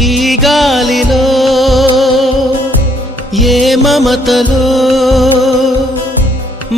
ఈ గాలిలో ఏ మమతలో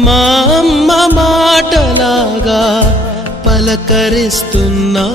మా అమ్మ మాటలాగా పలకరిస్తున్నాయి,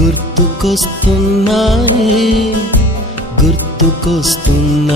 గుర్తుకొస్తున్నాయి, గుర్తుకొస్తున్నాయి.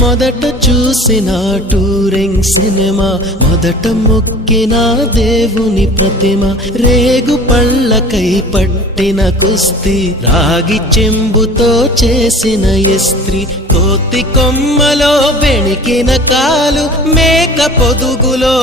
మొదట చూసిన టూరింగ్ సినిమా, మొదట మొక్కిన దేవుని ప్రతిమ, రేగు పళ్ళకై పట్టిన కుస్తీ, రాగి చెంబుతో చేసిన ఇస్త్రీ, కోతి కొమ్మలో బెణికిన కాలు, మేక పొదుగులో